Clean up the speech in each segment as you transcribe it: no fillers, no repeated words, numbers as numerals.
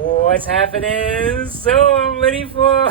What's happening? So I'm ready for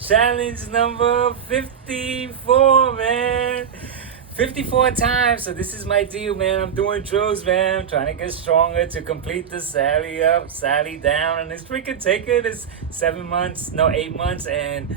challenge number 54, man. 54 times. So this is my deal, man. I'm doing drills, man. I'm trying to get stronger to complete the Sally up, Sally down. And it's freaking taken. It's 8 months and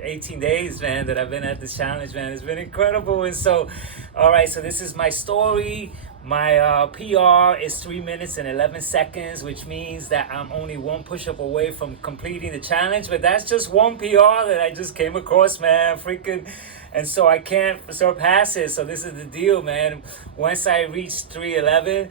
18 days, man, that I've been at this challenge, man. It's been incredible. And so, all right, so this is my story. My PR is 3 minutes and 11 seconds, which means that I'm only one push-up away from completing the challenge. But that's just one PR that I just came across, man. Freaking. And so I can't surpass it. So this is the deal, man. Once I reached 311,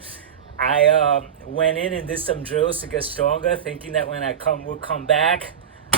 I went in and did some drills to get stronger, thinking that when I would come back,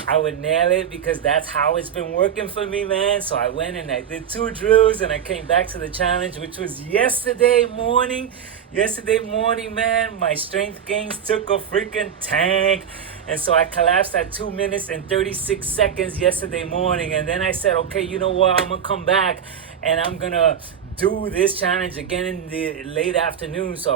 I would nail it, because that's how it's been working for me, man. So I went and I did 2 drills and I came back to the challenge, which was yesterday morning. Yesterday morning, man, my strength gains took a freaking tank. And so I collapsed at 2 minutes and 36 seconds yesterday morning. And then I said, okay, you know what? I'm going to come back and I'm going to do this challenge again in the late afternoon. So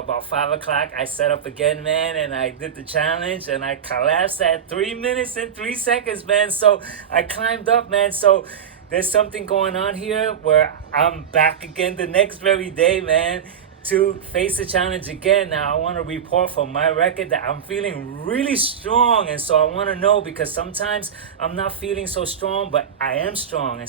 about 5 o'clock, I set up again, man, and I did the challenge and I collapsed at 3 minutes and 3 seconds, man. So I climbed up, man. So there's something going on here where I'm back again the next very day, man, to face the challenge again. Now I want to report from my record that I'm feeling really strong. And so I want to know, because sometimes I'm not feeling so strong, but I am strong, and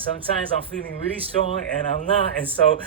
sometimes I'm feeling really strong and I'm not. And so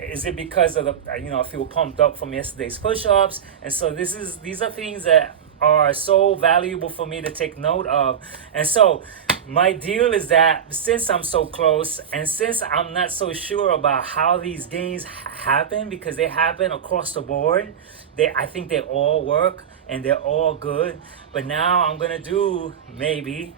is it because of the, I feel pumped up from yesterday's push-ups? And so these are things that are so valuable for me to take note of. And so my deal is that since I'm so close, and since I'm not so sure about how these gains happen, because they happen across the board, I think they all work and they're all good. But now I'm gonna do, maybe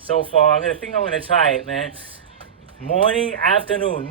so far, I'm gonna try it, man. Morning, afternoon,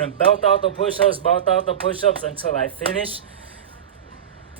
and belt out the push-ups until I finish.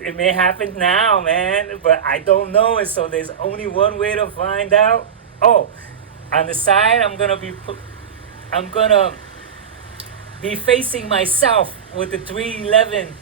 It may happen now, man, but I don't know. And so there's only one way to find out. Oh, on the side, I'm gonna be facing myself with the 311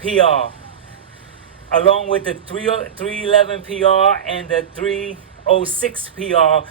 PR, along with the 311 PR and the 306 PR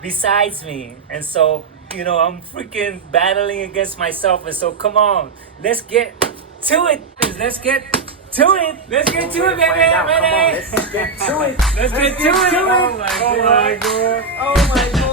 besides me. And so, I'm freaking battling against myself. And so, come on, let's get to it. Let's get to it. Let's get to it, baby. Ready? Let's get to it. Let's get to it. Oh my god. Oh my god.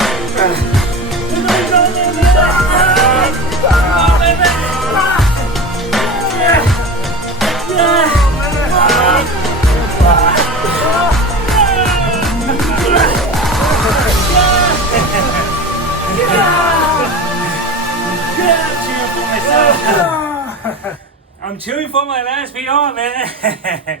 I'm chewing for my last PR, man.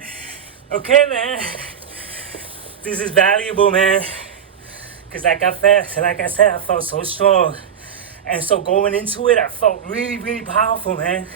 Okay, man. This is valuable, man. Because like I said, I felt so strong. And so going into it, I felt really, really powerful, man.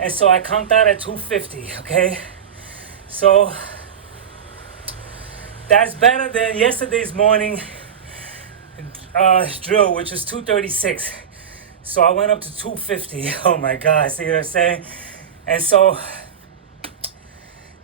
And so I conked out at 250, okay? So that's better than yesterday's morning drill, which was 236. So I went up to 250. Oh my God, see what I'm saying? And so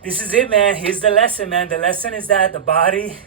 this is it, man. Here's the lesson, man. The lesson is that the body,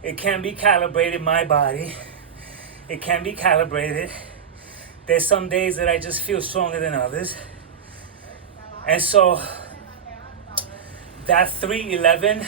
it can be calibrated, my body. It can be calibrated. There's some days that I just feel stronger than others. And so that 311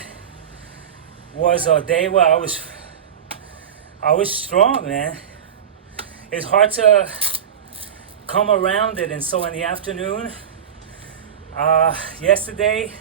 was a day where I was strong, man. It's hard to come around it. And so in the afternoon, yesterday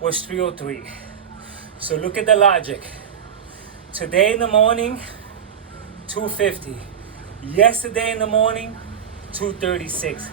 was 303. So look at the logic. Today in the morning, 250. Yesterday in the morning, 236.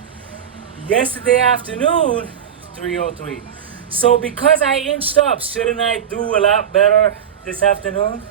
Yesterday afternoon, 303. So because I inched up, shouldn't I do a lot better this afternoon?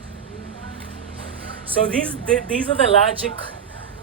So these are the logic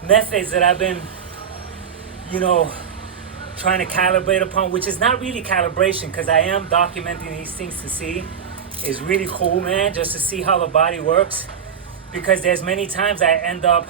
methods that I've been, trying to calibrate upon, which is not really calibration because I am documenting these things to see. It's really cool, man, just to see how the body works. Because there's many times I end up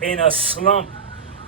in a slump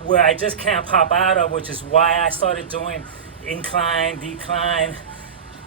where I just can't pop out of, which is why I started doing incline, decline,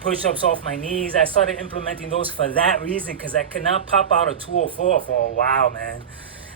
push-ups off my knees. I started implementing those for that reason because I could not pop out of 204 for a while, man.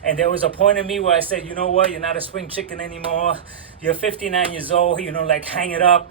And there was a point in me where I said, you know what, you're not a spring chicken anymore. You're 59 years old, hang it up.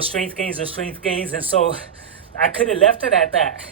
Strength gains are strength gains. And so I could have left it at that.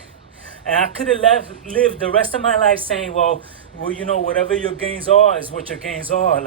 And I could have lived the rest of my life saying, well, whatever your gains are is what your gains are,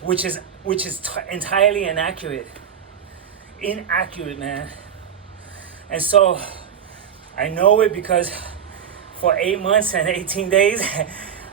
which is entirely inaccurate. Inaccurate, man. And so I know it because for 8 months and 18 days,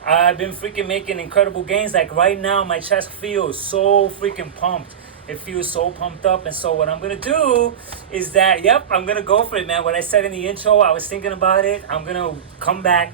I've been freaking making incredible gains. Like right now, my chest feels so freaking pumped. It feels so pumped up. And so what I'm going to do is that, I'm going to go for it, man. What I said in the intro, I was thinking about it. I'm going to come back.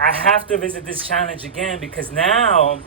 I have to visit this challenge again because now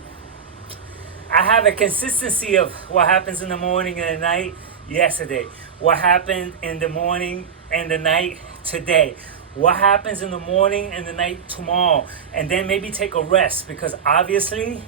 I have a consistency of what happens in the morning and the night yesterday. What happened in the morning and the night today. What happens in the morning and the night tomorrow. And then maybe take a rest because obviously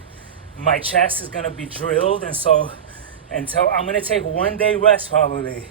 my chest is going to be drilled. And so until I'm going to take 1 day rest probably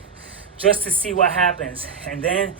just to see what happens. And then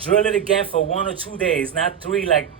drill it again for 1 or 2 days, not 3 like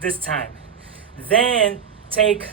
this time. Then take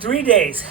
3 days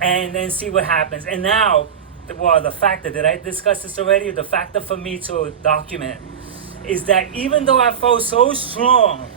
and then see what happens. And now, the factor, did I discuss this already? The factor for me to document is that even though I felt so strong,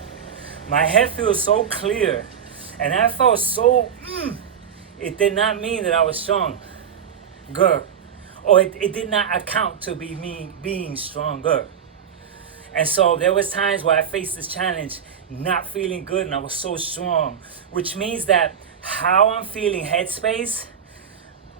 my head feels so clear, and I felt so, it did not mean that I was stronger. Or it did not account to be me being stronger. And so there was times where I faced this challenge not feeling good and I was so strong, which means that how I'm feeling headspace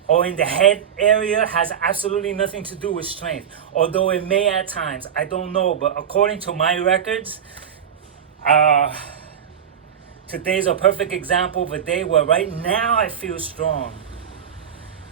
or in the head area has absolutely nothing to do with strength. Although it may at times, I don't know, but according to my records, today's a perfect example of a day where right now I feel strong.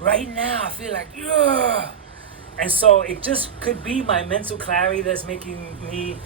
Right now I feel like, yeah. And so it just could be my mental clarity that's making me,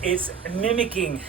it's mimicking.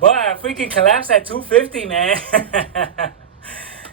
But I freaking collapsed at 250, man.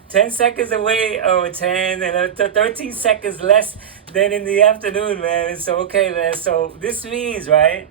10 seconds away, 10 and 13 seconds less than in the afternoon, man. So, okay, man. So this means, right,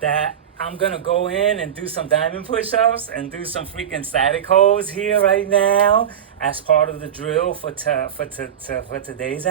that I'm going to go in and do some diamond push-ups and do some freaking static holds here right now as part of the drill for today's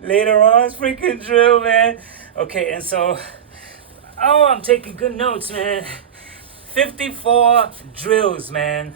later on's freaking drill, man. Okay, and so, I'm taking good notes, man. 54 drills, man.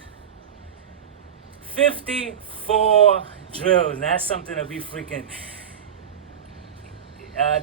54 drills. And that's something to be freaking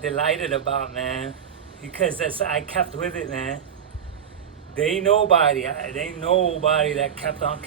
delighted about, man. Because I kept with it, man. There ain't nobody that kept on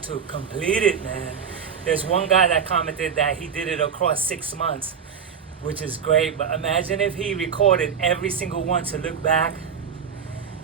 to complete it, man. There's one guy that commented that he did it across 6 months, which is great. But imagine if he recorded every single one to look back.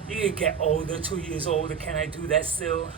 You could get older, 2 years older. Can I do that still?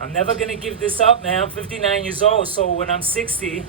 I'm never gonna give this up, man. I'm 59 years old, so when I'm 60,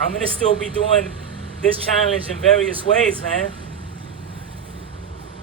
I'm gonna still be doing this challenge in various ways, man.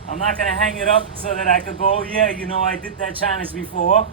I'm not gonna hang it up so that I could go, oh, yeah, you know, I did that challenge before.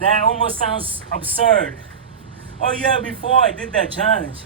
That almost sounds absurd. Oh yeah, before I did that challenge.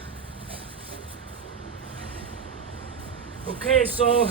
Okay, so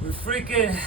we're freaking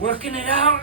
working it out.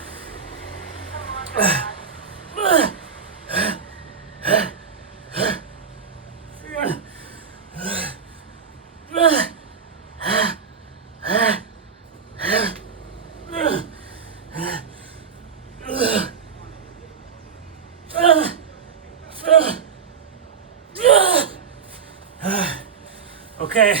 Okay,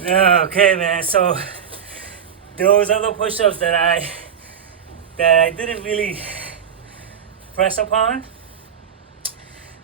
okay, man. So those other push-ups that I didn't really press upon,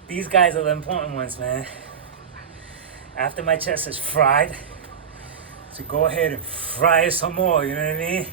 these guys are the important ones, man. After my chest is fried, so go ahead and fry it some more. You know what I mean?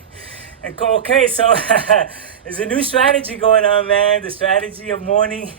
And go. Okay, so there's a new strategy going on, man. The strategy of morning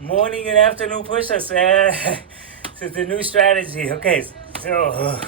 and afternoon push-ups, man. So it's the new strategy. Okay, so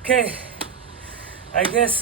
okay, I guess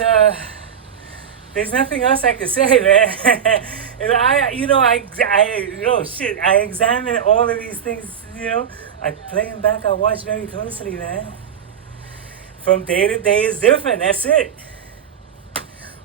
there's nothing else I can say, man. I examine all of these things. You know, I play them back. I watch very closely, man. From day to day is different. That's it.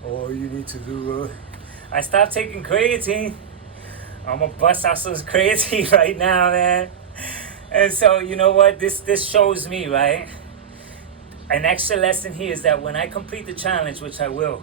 Oh, you need to do. I stopped taking creatine. I'm gonna bust out some creatine right now, man. And so, you know what? This shows me, right? An extra lesson here is that when I complete the challenge, which I will,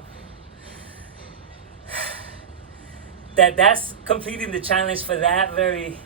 that's completing the challenge for that very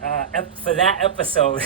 for that episode.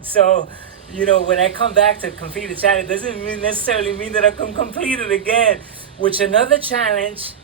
So, you know, when I come back to complete the challenge, it doesn't necessarily mean that I can complete it again. Which another challenge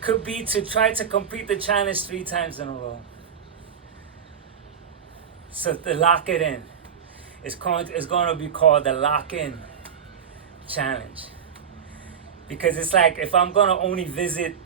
could be to try to complete the challenge 3 times in a row. So to lock it in. It's going to be called the lock-in challenge. Because it's like, if I'm going to only visit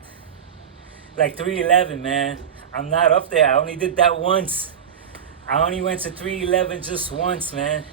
like 311, man, I'm not up there. I only did that once. I only went to 311 just once, man.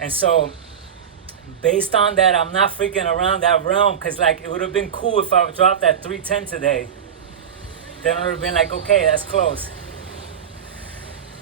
And so, based on that, I'm not freaking around that realm, because like it would have been cool if I dropped at 310 today. Then it would have been like, okay, that's close.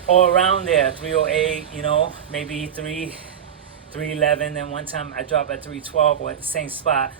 Or around there, 308, you know, maybe 311. Then one time I drop at 312 or at the same spot.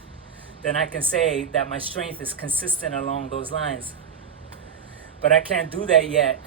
Then I can say that my strength is consistent along those lines. But I can't do that yet.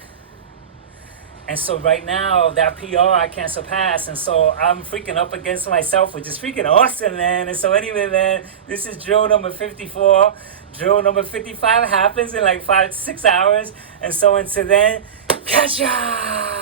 And so right now, that PR I can't surpass. And so I'm freaking up against myself, which is freaking awesome, man. And so anyway, man, this is drill number 54. Drill number 55 happens in like 5 to 6 hours. And so until then, catch ya!